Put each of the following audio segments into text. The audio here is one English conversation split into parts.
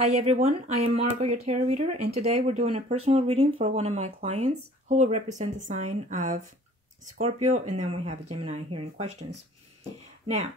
Hi everyone, I am Margourtarotreader, and today we're doing a personal reading for one of my clients who will represent the sign of Scorpio, and then we have a Gemini here in questions. Now,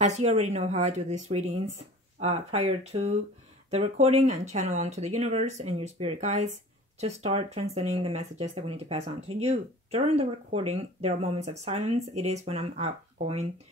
as you already know how I do these readings, prior to the recording and channel onto the universe and your spirit guides to start transcending the messages that we need to pass on to you. During the recording, there are moments of silence. It is when I'm out going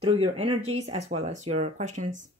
through your energies as well as your questions.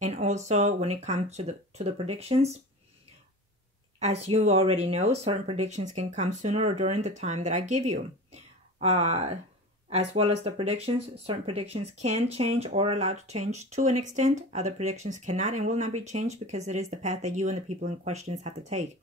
And also when it comes to the predictions, as you already know, certain predictions can come sooner or during the time that I give you. As well as the predictions, certain predictions can change or allowed to change to an extent. Other predictions cannot and will not be changed because it is the path that you and the people in questions have to take.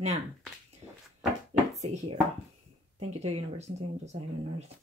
Now, let's see here. Thank you to the universe and to angels, heaven and earth.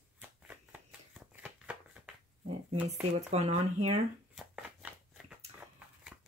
Let me see what's going on here.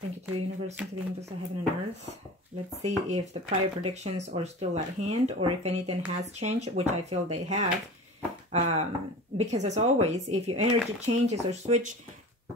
Thank you to the universe and to the angels of heaven and earth. Let's see if the prior predictions are still at hand or if anything has changed, which I feel they have. Because as always, if your energy changes or switch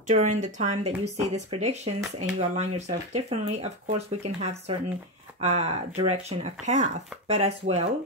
during the time that you see these predictions and you align yourself differently, of course, we can have certain direction of path. But as well,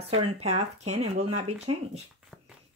certain path can and will not be changed.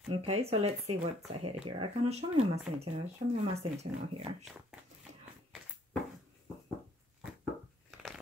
Okay, so let's see what's ahead here. Arcana, show me how much I need to know. Show me how much I need to know here.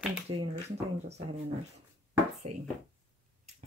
Thank you to the universe and to the angels of heaven and earth. Let's see.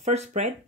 First spread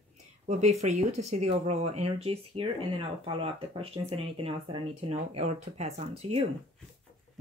will be for you to see the overall energies here, and then I'll follow up the questions and anything else that I need to know or to pass on to you.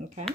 Okay?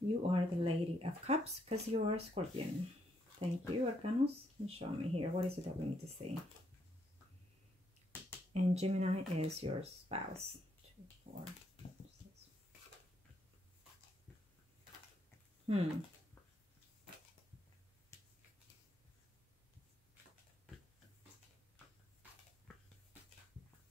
You are the Lady of Cups because you are a Scorpion. Thank you, Arcanos. And show me here. What is it that we need to see? And Gemini is your spouse. 2, 4, 5, 6.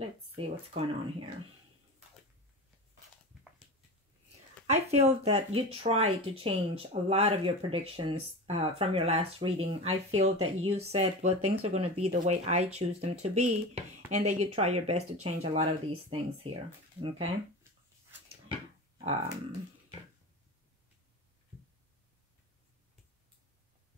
Let's see what's going on here. I feel that you tried to change a lot of your predictions from your last reading. I feel that you said, well, things are going to be the way I choose them to be, and that you try your best to change a lot of these things here, okay?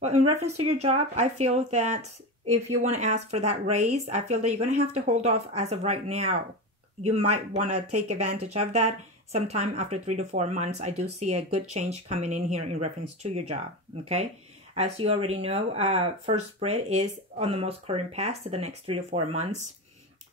Well, in reference to your job, I feel that if you want to ask for that raise, I feel that you're going to have to hold off as of right now. You might want to take advantage of that. Sometime after 3 to 4 months, I do see a good change coming in here in reference to your job, okay? As you already know, first spread is on the most current path to the next 3 to 4 months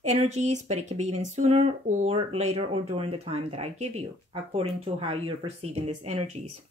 energies, but it can be even sooner or later or during the time that I give you, according to how you're perceiving these energies.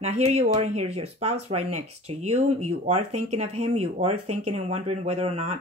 Now, here you are, and here's your spouse right next to you. You are thinking of him. You are thinking and wondering whether or not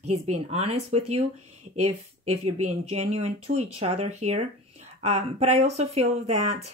he's being honest with you, if you're being genuine to each other here. But I also feel that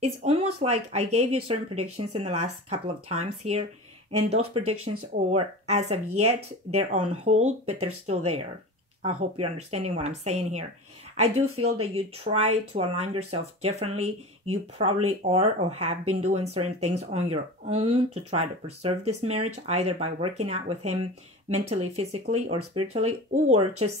it's almost like I gave you certain predictions in the last couple of times here. And those predictions are, as of yet, they're on hold, but they're still there. I hope you're understanding what I'm saying here. I do feel that you try to align yourself differently. You probably are or have been doing certain things on your own to try to preserve this marriage, either by working out with him mentally, physically, or spiritually, or just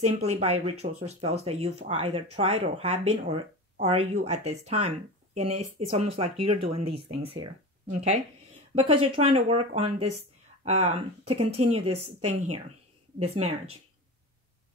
simply by rituals or spells that you've either tried or have been or are you at this time. And it's almost like you're doing these things here, okay? Because you're trying to work on this, to continue this thing here, this marriage,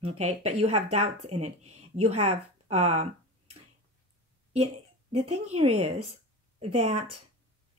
okay? But you have doubts in it. You have, the thing here is that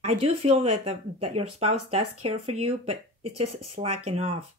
I do feel that your spouse does care for you, but it's just slacking off.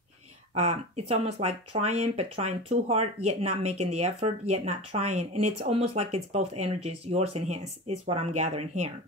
It's almost like trying, but trying too hard, yet not making the effort, yet not trying. And it's almost like it's both energies, yours and his, is what I'm gathering here.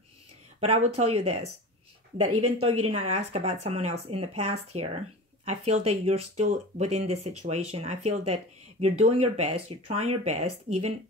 But I will tell you this, that even though you did not ask about someone else in the past here, I feel that you're still within this situation. I feel that you're doing your best, you're trying your best, even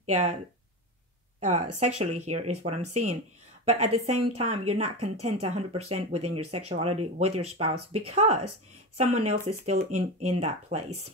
sexually here is what I'm seeing. But at the same time, you're not content 100% within your sexuality with your spouse because someone else is still in that place.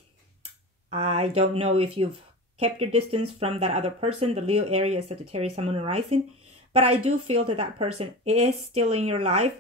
I don't know if you've kept your distance from that other person. The Leo area is Sagittarius, Sun, Moon, and Rising. But I do feel that that person is still in your life.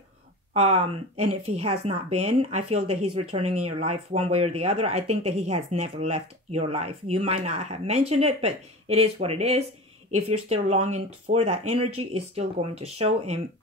And if he has not been, I feel that he's returning in your life one way or the other. I think that he has never left your life. You might not have mentioned it, but it is what it is. If you're still longing for that energy, it's still going to show and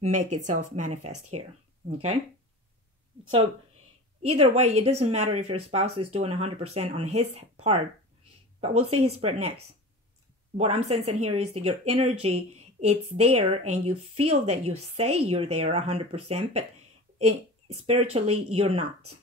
make itself manifest here. Okay? So either way, it doesn't matter if your spouse is doing 100% on his part, but we'll see his spread next. What I'm sensing here is that your energy, it's there, and you feel that you say you're there 100%, but spiritually, you're not.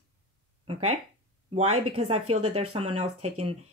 Okay? Why? Because I feel that there's someone else taking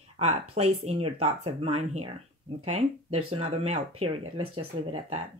place in your thoughts of mine here. Okay? There's another male, period. Let's just leave it at that.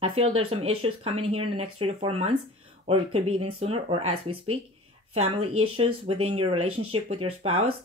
I feel there's some issues coming here in the next 3 to 4 months, or it could be even sooner, or as we speak. Family issues within your relationship with your spouse.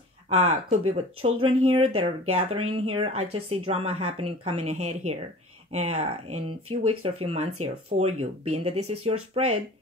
Could be with children here that are gathering here. I just see drama happening coming ahead here in a few weeks or a few months here for you. Being that this is your spread,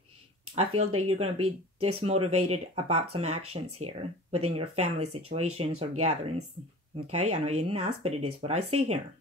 I feel that you're going to be dismotivated about some actions here within your family situations or gatherings. Okay, I know you didn't ask, but it is what I see here.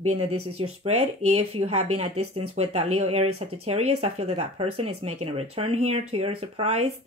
Being that this is your spread, if you have been at distance with that Leo, Aries, Sagittarius, I feel that that person is making a return here to your surprise.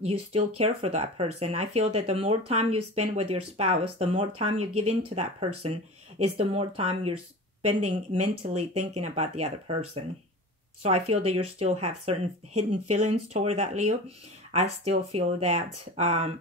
You still care for that person. I feel that the more time you spend with your spouse, the more time you give into that person, is the more time you're spending mentally thinking about the other person. So I feel that you still have certain hidden feelings toward that Leo. I still feel that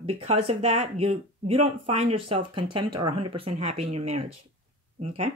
because of that, you don't find yourself content or 100% happy in your marriage. Okay?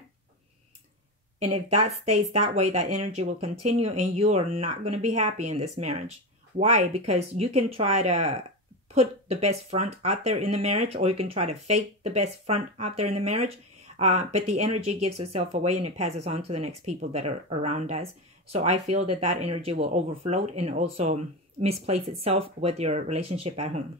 And if that stays that way, that energy will continue, and you are not going to be happy in this marriage. Why? Because you can try to put the best front out there in the marriage, or you can try to fake the best front out there in the marriage. But the energy gives itself away, and it passes on to the next people that are around us. So I feel that that energy will overflow and also misplace itself with your relationship at home.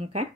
Okay?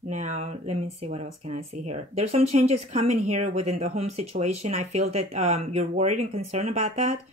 Now, let me see, what else can I see here? There's some changes coming here within the home situation. I feel that you're worried and concerned about that.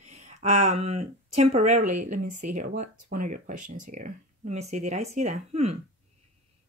Temporarily, let me see here. What's one of your questions here? Let me see, did I see that?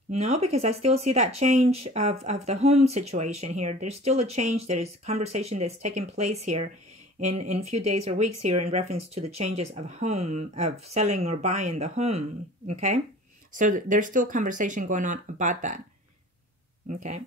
No, because I still see that change of the home situation here. There's still a change. There is conversation that's taking place here in a few days or weeks here in reference to the changes of home, of selling or buying the home. Okay? So there's still conversation going on about that. Okay?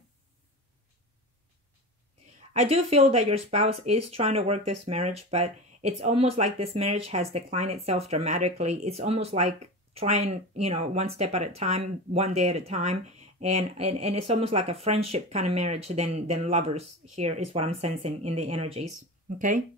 I do feel that your spouse is trying to work this marriage, but it's almost like this marriage has declined itself dramatically. It's almost like trying, you know, one step at a time, one day at a time. And it's almost like a friendship kind of marriage than lovers here is what I'm sensing in the energies. Okay?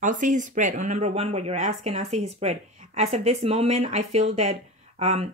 I'll see his spread. On number one, what you're asking, I'll see his spread. As of this moment, I feel that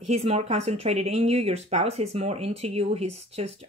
he's more concentrated in you. Your spouse is more into you. He's just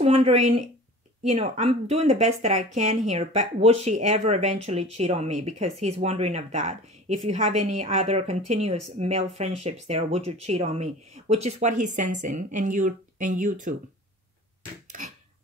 wondering, you know, I'm doing the best that I can here, but will she ever eventually cheat on me? Because he's wondering of that. If you have any other continuous male friendships there, would you cheat on me? Which is what he's sensing, and you too.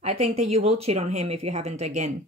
I think that you will cheat on him if you haven't again.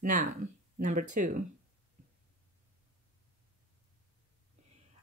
Now, number two.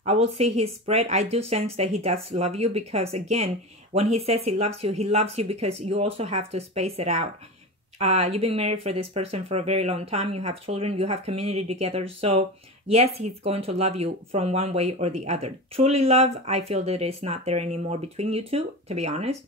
I will see his spread. I do sense that he does love you because, again, when he says he loves you because you also have to space it out. You've been married for this person for a very long time. You have children. You have community together. So, yes, he's going to love you from one way or the other. Truly love, I feel that it's not there anymore between you two, to be honest.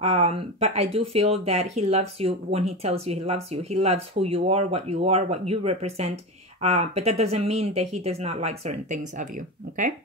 But I do feel that he loves you when he tells you he loves you. He loves who you are, what you represent. But that doesn't mean that he does not like certain things of you. Okay?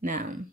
Now,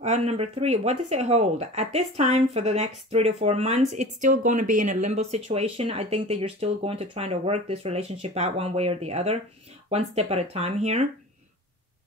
number three, what does it hold? At this time, for the next 3 to 4 months, it's still going to be in a limbo situation. I think that you're still going to try to work this relationship out one way or the other, one step at a time here.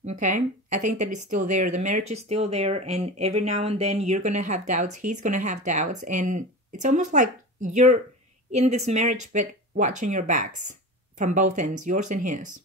Okay, I think that it's still there. The marriage is still there, and every now and then you're going to have doubts. He's going to have doubts, and it's almost like you're in this marriage, but watching your backs from both ends, yours and his.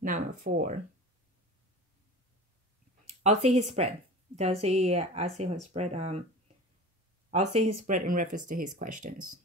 Now, 4. I'll see his spread. Does he? I see his spread. I'll say his spread in reference to his questions.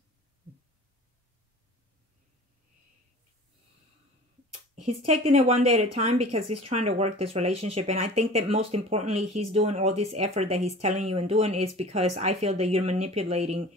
He's taking it one day at a time because he's trying to work this relationship. And I think that most importantly, he's doing all this effort that he's telling you and doing is because I feel that you're manipulating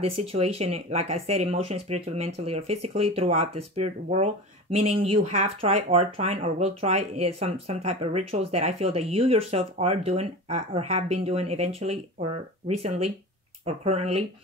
the situation, like I said, emotionally, spiritually, mentally, or physically throughout the spirit world. Meaning you have tried, are trying, or will try some type of rituals that I feel that you yourself are doing or have been doing eventually or recently or currently.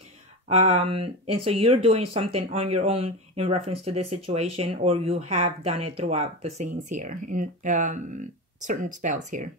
And so you're doing something on your own in reference to this situation, or you have done it throughout the scenes here in certain spells here.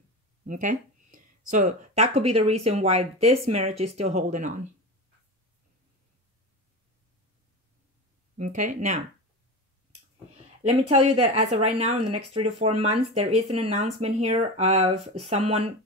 Okay. So that could be the reason why this marriage is still holding on. Okay. Now, let me tell you that as of right now, in the next 3 to 4 months, there is an announcement here of someone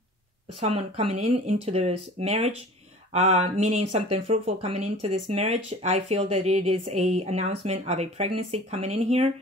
coming into this marriage, meaning something fruitful coming into this marriage. I feel that it is a announcement of a pregnancy coming in here.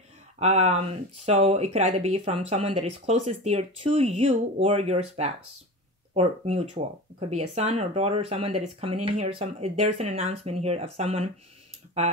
So it could either be from someone that is closest dear to you or your spouse or mutual. It could be a son or daughter, someone that is coming in here. There's an announcement here of someone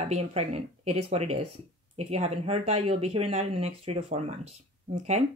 being pregnant. It is what it is. If you haven't heard that, you'll be hearing that in the next 3 to 4 months. Okay?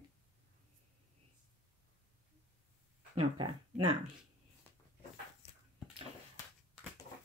Okay. Now,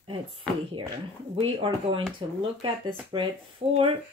let's see here. We are going to look at the spread for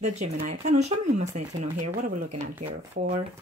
the Gemini. Show me who must need to know here. What are we looking at here? What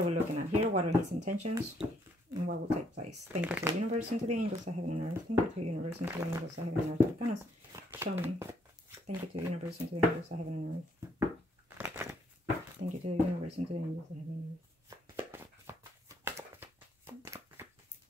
are we looking at here? What are his intentions? And what will take place? Thank you to the universe and to the angels of heaven and earth. Thank you to the universe and to the angels of heaven and earth. Goodness, show me. Thank you to the universe and to the angels of heaven and earth. Thank you to the universe and to the angels of heaven and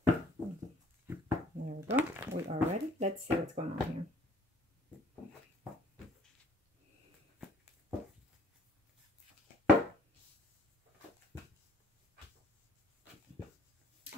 earth. There we go. We are ready. Let's see what's going on here.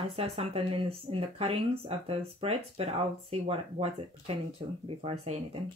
I saw something in the cuttings of the spreads, but I'll see what's it pertaining to before I say anything.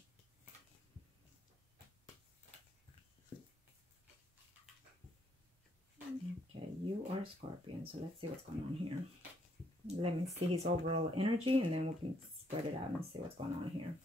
Okay, you are Scorpion, so let's see what's going on here. Let me see his overall energy, and then we can spread it out and see what's going on here.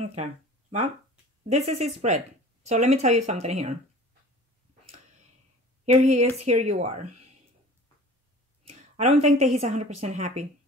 Okay, well, this is his spread. So let me tell you something here. Here he is, here you are. I don't think that he's 100% happy,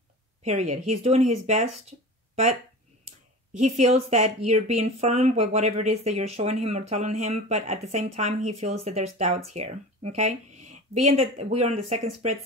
period. He's doing his best, but he feels that you're being firm with whatever it is that you're showing him or telling him, but at the same time, he feels that there's doubts here, okay? Being that we are on the second spread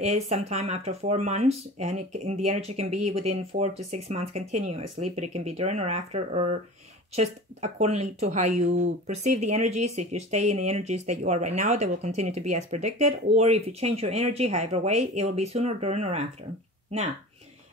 is sometime after 4 months, and the energy can be within 4 to 6 months continuously, but it can be during or after, or just accordingly to how you perceive the energies. If you stay in the energies that you are right now, they will continue to be as predicted, or if you change your energy, however way, it will be sooner, during, or after. Now,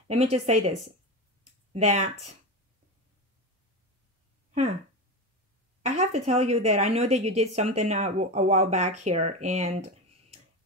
let me just say this, that, I have to tell you that I know that you did something a while back here, and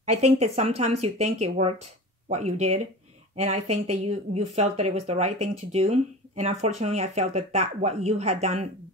I think that sometimes you think it worked what you did, and I think that you felt that it was the right thing to do, and unfortunately I felt that what you had done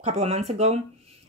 a couple of months ago,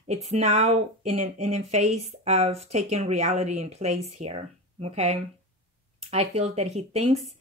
it's now in a phase of taking reality in place here, okay? I feel that he thinks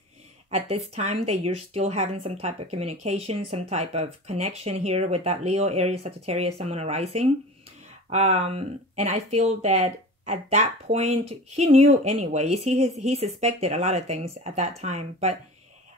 at this time that you're still having some type of communication, some type of connection here with that Leo, Aries, Sagittarius, Sun, Moon, Rising. And I feel that at that point, he knew anyways. He suspected a lot of things at that time. But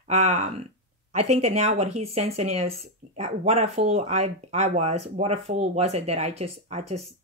I think that now what he's sensing is, what a fool I was. What a fool was it that I just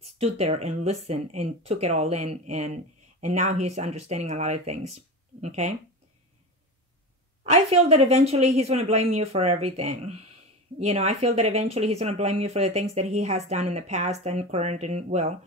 stood there and listened and took it all in. And now he's understanding a lot of things. Okay? I feel that eventually he's going to blame you for everything. You know, I feel that eventually he's going to blame you for the things that he has done in the past and current and well.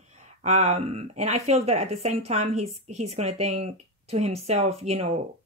And I feel that at the same time, he's going to think to himself, you know,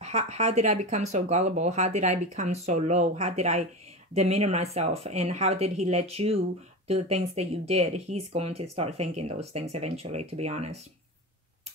how did I become so gullible? How did I become so low? How did I demean myself? And how did he let you do the things that you did? He's going to start thinking those things eventually, to be honest.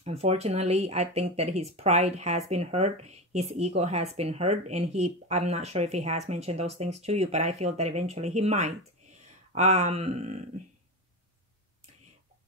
Unfortunately, I think that his pride has been hurt. His ego has been hurt. And I'm not sure if he has mentioned those things to you, but I feel that eventually he might.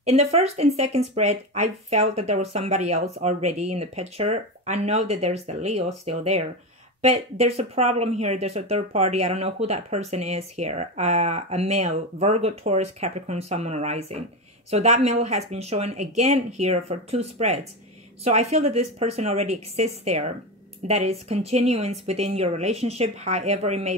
In the first and second spread, I felt that there was somebody else already in the picture. I know that there's the Leo still there, but there's a problem here. There's a third party. I don't know who that person is here. A male, Virgo, Taurus, Capricorn, Sun, Moon, Rising. So that male has been shown again here for 2 spreads. So I feel that this person already exists there. That is continuance within your relationship, however it may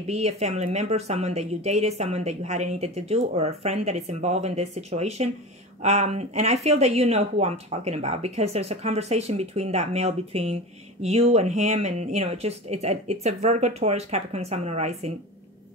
be, a family member, someone that you dated, someone that you had anything to do, or a friend that is involved in this situation. And I feel that you know who I'm talking about, because there's a conversation between that male, between you and him, and you know, it's a Virgo, Taurus, Capricorn, Sun, Moon, Rising.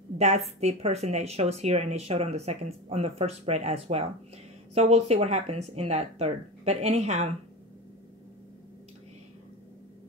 That's the person that shows here, and it showed on the first spread as well. So we'll see what happens in that third. But anyhow,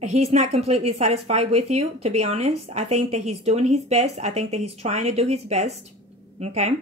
he's not completely satisfied with you, to be honest. I think that he's doing his best. I think that he's trying to do his best. Okay?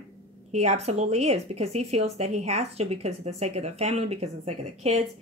He absolutely is, because he feels that he has to, because of the sake of the family, because of the sake of the kids.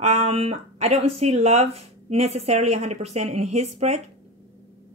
I don't see love necessarily 100% in his spread.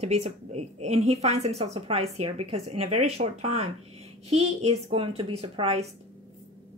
And he finds himself surprised here, because in a very short time, he is going to be surprised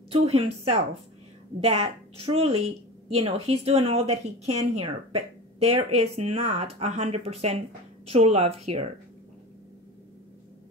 to himself that truly, you know, he's doing all that he can here, but there is not 100% true love here.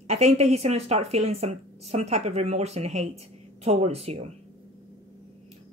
I think that he's going to start feeling some type of remorse and hate towards you.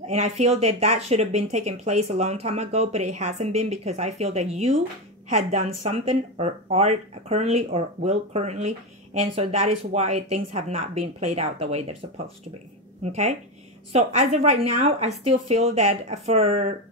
And I feel that that should have been taking place a long time ago, but it hasn't been, because I feel that you had done something, or are currently, or will currently. And so that is why things have not been played out the way they're supposed to be. Okay? So as of right now, I still feel that for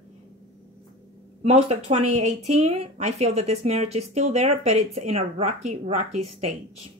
most of 2018, I feel that this marriage is still there, but it's in a rocky stage.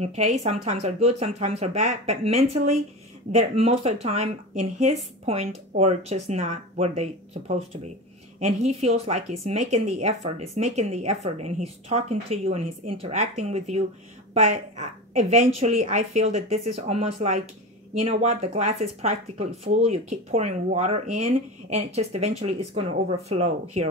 Okay? Sometimes are good, sometimes are bad, but mentally, they're most of the time in his point, or just not where they're supposed to be. And he feels like he's making the effort, and he's talking to you, and he's interacting with you. But eventually, I feel that this is almost like, you know what, the glass is practically full. You keep pouring water in, and it just eventually is going to overflow here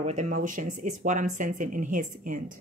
with emotions, is what I'm sensing in his end.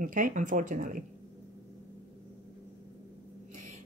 Okay, unfortunately.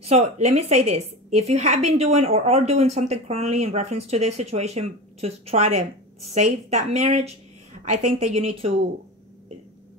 So let me say this. If you have been doing or are doing something currently in reference to this situation to try to save that marriage, I think that you need to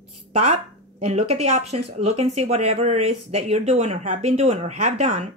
stop and look at the options, look and see whatever it is that you're doing, or have been doing, or have done,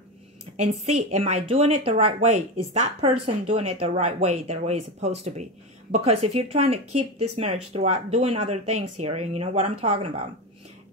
and see, am I doing it the right way? Is that person doing it the right way it's supposed to be? Because if you're trying to keep this marriage throughout doing other things here, and you know what I'm talking about,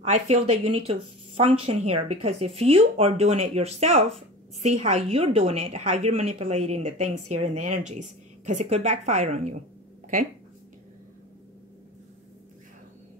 I feel that you need to function here, because if you are doing it yourself, see how you're doing it, how you're manipulating the things here in the energies, because it could backfire on you. Okay?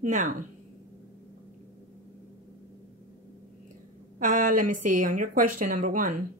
Now, let me see, on your question number 1.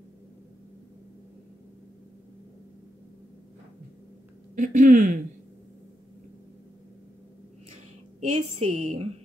Is he?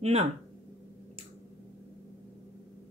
No.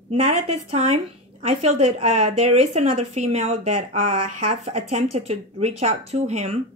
Not at this time. I feel that there is another female that have attempted to reach out to him.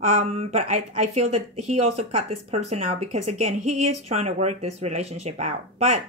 But I feel that he also cut this person out, because again, he is trying to work this relationship out. But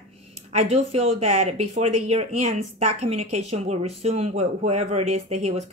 I do feel that before the year ends, that communication will resume with whoever it is that he was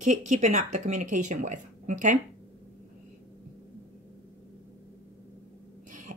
keeping up the communication with. Okay?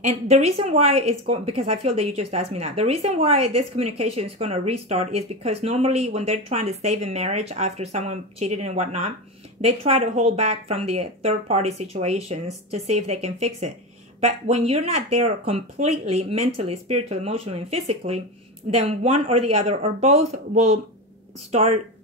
And the reason why it's going, because I feel that you just asked me that. The reason why this communication is going to restart is because normally when they're trying to save a marriage after someone cheated and whatnot, they try to hold back from the third-party situations to see if they can fix it. But when you're not there completely, mentally, spiritually, emotionally, and physically, then one or the other or both will start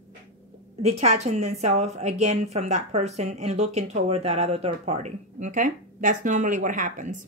detaching themselves again from that person and looking toward that other third party. Okay? That's normally what happens.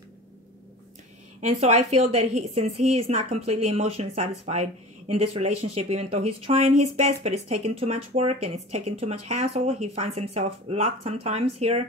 And so I feel that since he is not completely emotionally satisfied in this relationship, even though he's trying his best, but it's taking too much work and it's taking too much hassle. He finds himself locked sometimes here.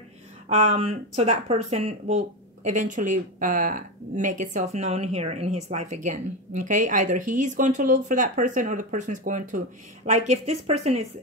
So that person will eventually make itself known here in his life again. Okay, either he's going to look for that person, or the person is going to, like, if this person is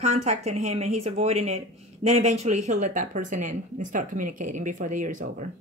contacting him and he's avoiding it, then eventually he'll let that person in and start communicating before the year is over.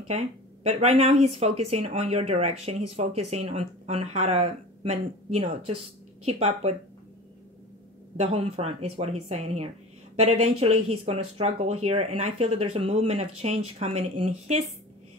Okay, but right now he's focusing on your direction. He's focusing on how to, you know, just keep up with the home front is what he's saying here. But eventually he's going to struggle here. And I feel that there's a movement of change coming in his,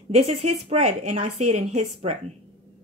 this is his spread, and I see it in his spread.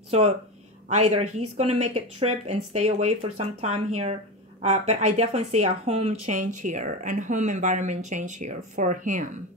So either he's going to make a trip and stay away for some time here. But I definitely see a home change here and home environment change here for him.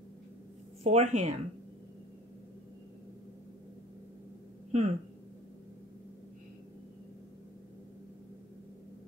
For him.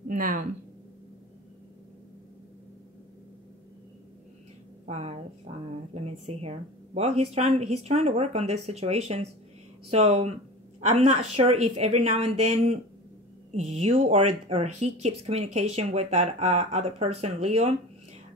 Now. 5, 5. Let me see here. Well, he's trying to work on these situations. So I'm not sure if every now and then you or he keeps communication with that other person, Leo.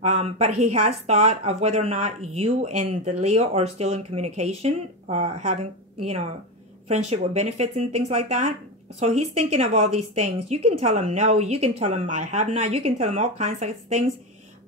But he has thought of whether or not you and the Leo are still in communication, having, you know, friendship with benefits and things like that. So he's thinking of all these things. You can tell him no. You can tell him I have not. You can tell him all kinds of things.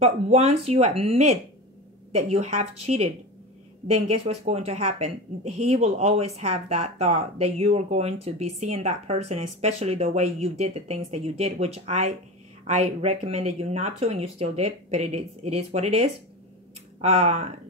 But once you admit that you have cheated, then guess what's going to happen? He will always have that thought that you are going to be seeing that person, especially the way you did the things that you did, which I recommended you not to, and you still did, but it is what it is.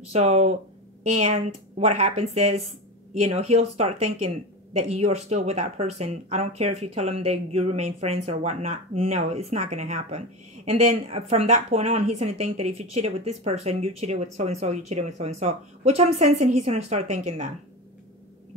So, and what happens is, you know, he'll start thinking that you're still with that person. I don't care if you tell him that you remain friends or whatnot. No, it's not going to happen. And then from that point on, he's going to think that if you cheated with this person, you cheated with so-and-so, you cheated with so-and-so. Which I'm sensing he's going to start thinking that.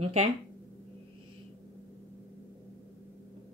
Okay?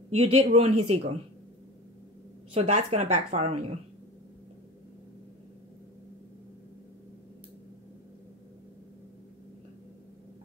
You did ruin his ego. So that's going to backfire on you.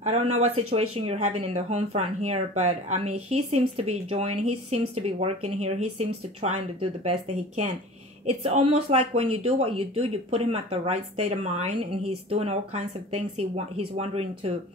I don't know what situation you're having in the home front here, but I mean, he seems to be enjoying, he seems to be working here, he seems to trying to do the best that he can. It's almost like when you do what you do, you put him at the right state of mind, and he's doing all kinds of things. He's wondering to,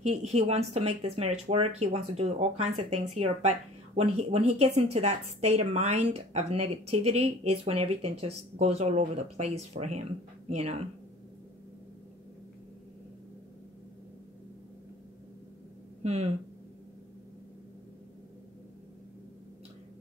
he wants to make this marriage work. He wants to do all kinds of things here, but when he gets into that state of mind of negativity is when everything just goes all over the place for him, you know.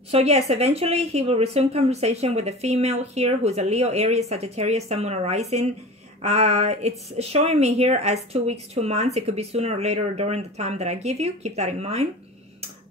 So yes, eventually he will resume conversation with a female here who is a Leo, Aries, Sagittarius, Sun, Moon, or Rising. It's showing me here as 2 weeks, 2 months. It could be sooner or later during the time that I give you. Keep that in mind.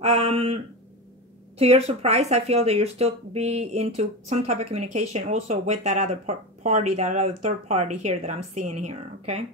To your surprise, I feel that you'll still be into some type of communication also with that other party, that other third party here that I'm seeing here, okay?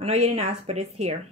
I know you didn't ask, but it's here.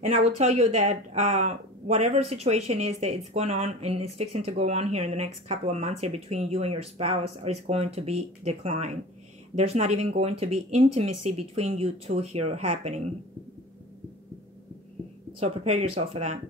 And I will tell you that whatever situation is that it's going on and is fixing to go on here in the next couple of months here between you and your spouse is going to be declined. There's not even going to be intimacy between you two here happening. So prepare yourself for that.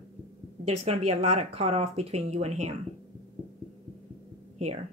There's going to be a lot of cut off between you and him here.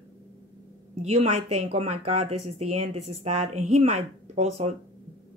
You might think, oh my God, this is the end, this is that. And he might also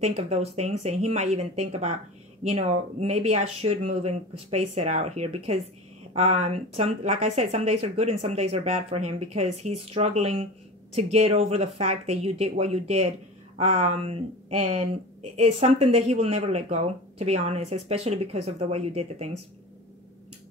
think of those things, and he might even think about, you know, maybe I should move and space it out here, because like I said, some days are good and some days are bad for him, because he's struggling to get over the fact that you did what you did, and it's something that he will never let go, to be honest, especially because of the way you did the things.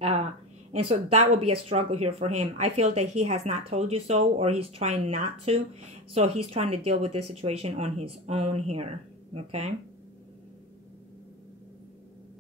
And so that will be a struggle here for him. I feel that he has not told you so, or he's trying not to, so he's trying to deal with this situation on his own here. Okay,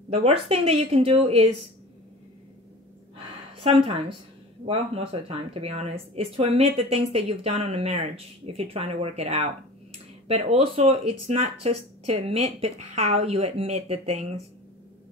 the worst thing that you can do is sometimes, well, most of the time, to be honest, is to admit the things that you've done on the marriage if you're trying to work it out. But also, it's not just to admit, but how you admit the things.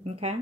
Okay,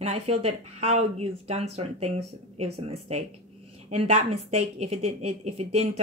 and I feel that how you've done certain things is a mistake, and that mistake, if it didn't,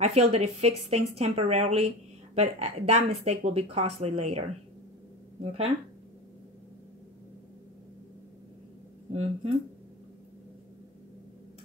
I feel that it fixed things temporarily. But that mistake will be costly later. Okay?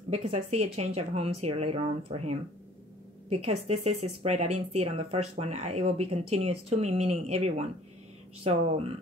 Because I see a change of homes here later on for him. Because this is a spread. I didn't see it on the first one. It will be continuous to me, meaning everyone. So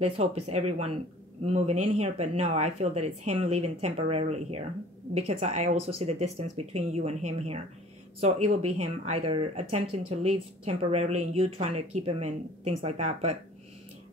let's hope it's everyone moving in here. But no, I feel that it's him leaving temporarily here. Because I also see the distance between you and him here. So it will be him either attempting to leave temporarily and you trying to keep him and things like that. But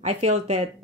I feel that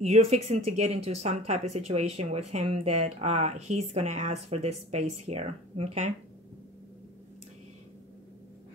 you're fixing to get into some type of situation with him that he's going to ask for this space here. Okay?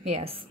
Yes.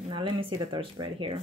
Now let me see the third spread here.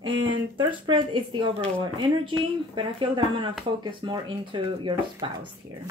And third spread is the overall energy, but I feel that I'm going to focus more into your spouse here.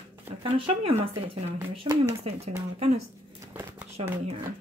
Kind of show me your must need to know here. Show me your must need to know. Kind of show me here.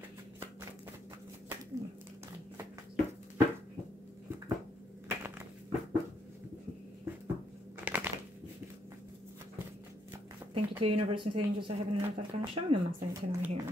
Thank you to the universe and to the angels of heaven and earth. Kind of show me your must need to know here.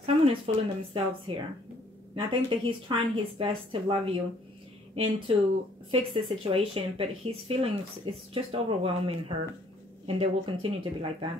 Someone is fooling themselves here. And I think that he's trying his best to love you and to fix the situation, but his feelings is just overwhelming her, and they will continue to be like that.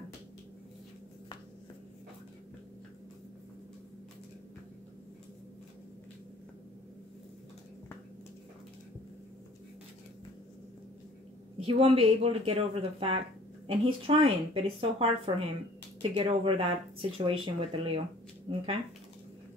He won't be able to get over the fact, and he's trying, but it's so hard for him to get over that situation with the Leo. Okay?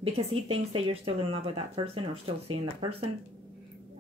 Because he thinks that you're still in love with that person or still seeing the person.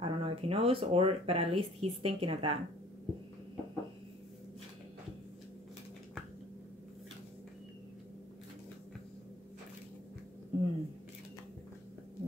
I don't know if he knows, but at least he's thinking of that.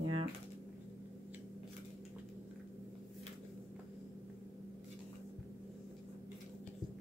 Yeah.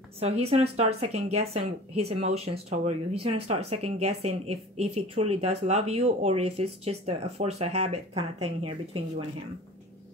So he's going to start second guessing his emotions toward you. He's going to start second guessing if he truly does love you or if it's just a force of habit kind of thing here between you and him.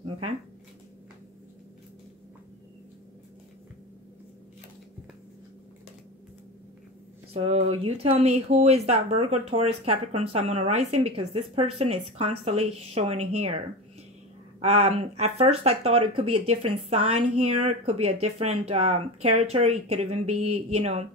Okay? So you tell me, who is that Virgo, Taurus, Capricorn, Sun, Moon, Rising? Because this person is constantly showing here. At first I thought it could be a different sign here. It could be a different character. It could even be, you know,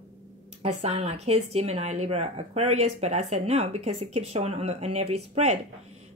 a sign like his, Gemini, Libra, Aquarius. But I said no, because it keeps showing on every spread.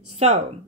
So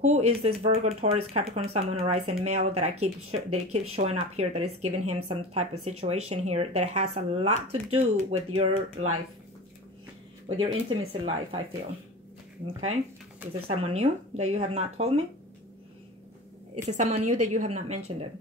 who is this Virgo, Taurus, Capricorn, Sun, Moon, Rising male that it keeps showing up here, that is giving him some type of situation here that has a lot to do with your life, with your intimacy life, I feel. Okay? Is there someone new that you have not told me? Is it someone new that you have not mentioned it?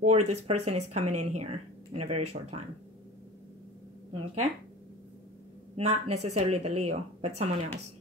Or this person is coming in here in a very short time. Okay? Not necessarily the Leo, but someone else.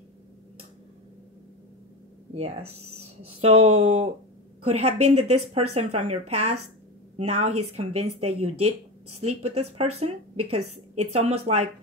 Yes. So, could have been that this person from your past, now he's convinced that you did sleep with this person. Because it's almost like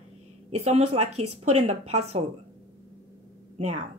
he's putting the puzzle now.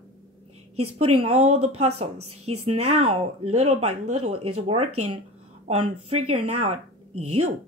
He's putting all the puzzles. He's now, little by little, is working on figuring out you.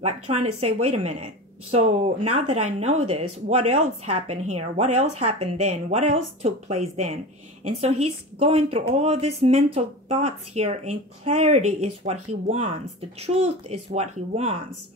Like trying to say, wait a minute. So now that I know this, what else happened here? What else happened then? What else took place then? And so he's going through all these mental thoughts here. And clarity is what he wants. The truth is what he wants.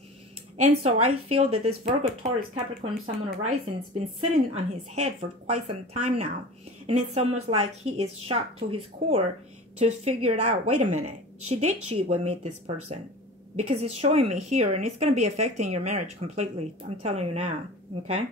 And so I feel that this Virgo, Taurus, Capricorn, Sun, Moon, Rising has been sitting on his head for quite some time now. And it's almost like he is shocked to his core to figure it out. Wait a minute. She did cheat with me, this person. Because it's showing me here. And it's going to be affecting your marriage completely. I'm telling you now. Okay?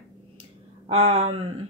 I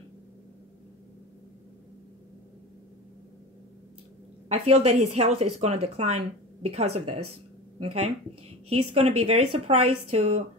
feel that his health is going to decline because of this. Okay? He's going to be very surprised to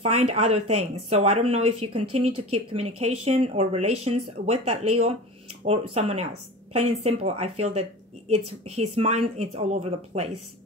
find other things. So I don't know if you continue to keep communication or relations with that Leo or someone else. Plain and simple, I feel that it's his mind, it's all over the place.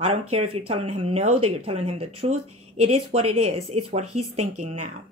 I don't care if you're telling him no, that you're telling him the truth. It is what it is. It's what he's thinking now.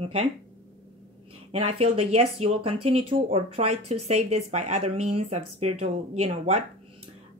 Okay? And I feel that, yes, you will continue to or try to save this by other means of spiritual, you know what.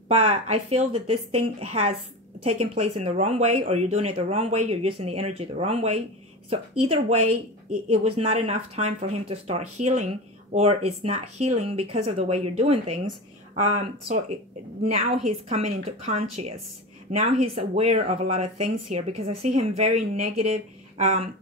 But I feel that this thing has taken place in the wrong way, or you're doing it the wrong way. You're using the energy the wrong way. So either way, it was not enough time for him to start healing, or it's not healing because of the way you're doing things. Now he's coming into conscious. Now he's aware of a lot of things here, because I see him very negative.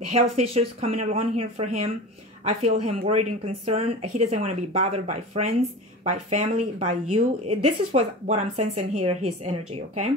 Health issues coming along here for him. I feel him worried and concerned. He doesn't want to be bothered by friends, by family, by you. This is what I'm sensing here, his energy, okay?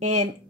And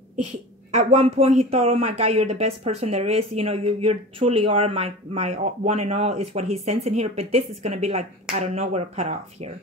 at one point he thought, oh my God, you're the best person there is. You know, you truly are my one and all, is what he's sensing here. But this is going to be like, I don't know where to cut off here.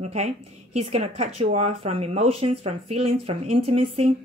Okay? He's going to cut you off from emotions, from feelings, from intimacy.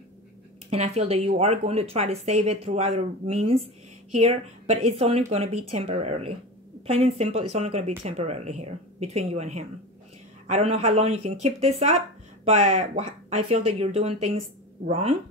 And I feel that you are going to try to save it through other means here. But it's only going to be temporarily. Plain and simple, it's only going to be temporarily here between you and him. I don't know how long you can keep this up. But I feel that you're doing things wrong.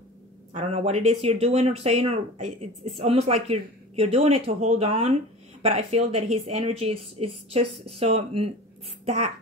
I don't know what it is you're doing or saying, or it's almost like you're doing it to hold on. But I feel that his energy is just so stuck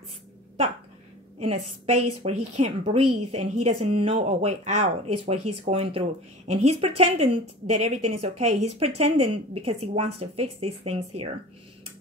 in a space where he can't breathe, and he doesn't know a way out, is what he's going through. And he's pretending that everything is okay. He's pretending because he wants to fix these things here.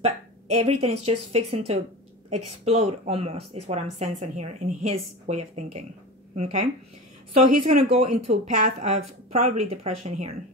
But everything is just fixing to explode almost, is what I'm sensing here in his way of thinking. Okay? So he's going to go into a path of probably depression here,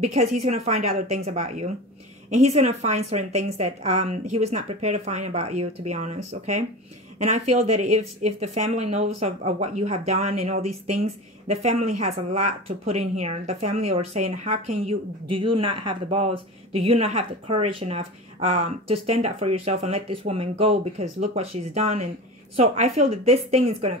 because he's going to find other things about you. And he's going to find certain things that he was not prepared to find about you, to be honest, okay? And I feel that if the family knows of what you have done and all these things, the family has a lot to put in here. The family are saying, how can you, do you not have the balls? Do you not have the courage enough to stand up for yourself and let this woman go, because look what she's done? And so I feel that this thing is going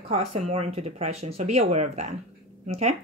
to cause him more into depression. So be aware of that. Okay?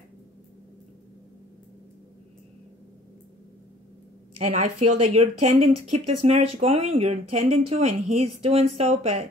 And I feel that you're tending to keep this marriage going. You're intending to, and he's doing so. But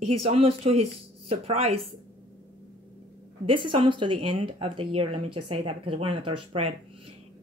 he's almost, to his surprise, this is almost to the end of the year. Let me just say that, because we're in the third spread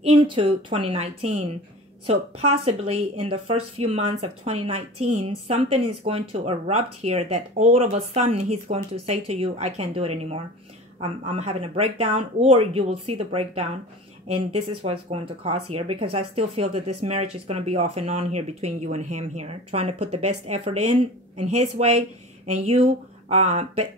into 2019. So possibly in the first few months of 2019, something is going to erupt here that all of a sudden he's going to say to you, I can't do it anymore. I'm having a breakdown, or you will see the breakdown. And this is what's going to cause here, because I still feel that this marriage is going to be off and on here between you and him here, trying to put the best effort in his way, and you, but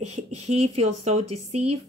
he feels so deceived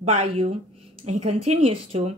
by you, and he continues to.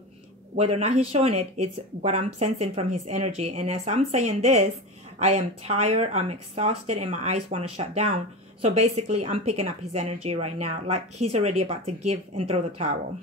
Whether or not he's showing it, it's what I'm sensing from his energy. And as I'm saying this, I am tired, I'm exhausted, and my eyes want to shut down. So basically, I'm picking up his energy right now, like he's already about to give and throw the towel,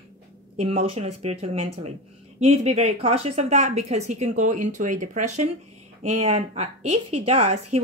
emotionally, spiritually, mentally. You need to be very cautious of that, because he can go into a depression. And if he does, he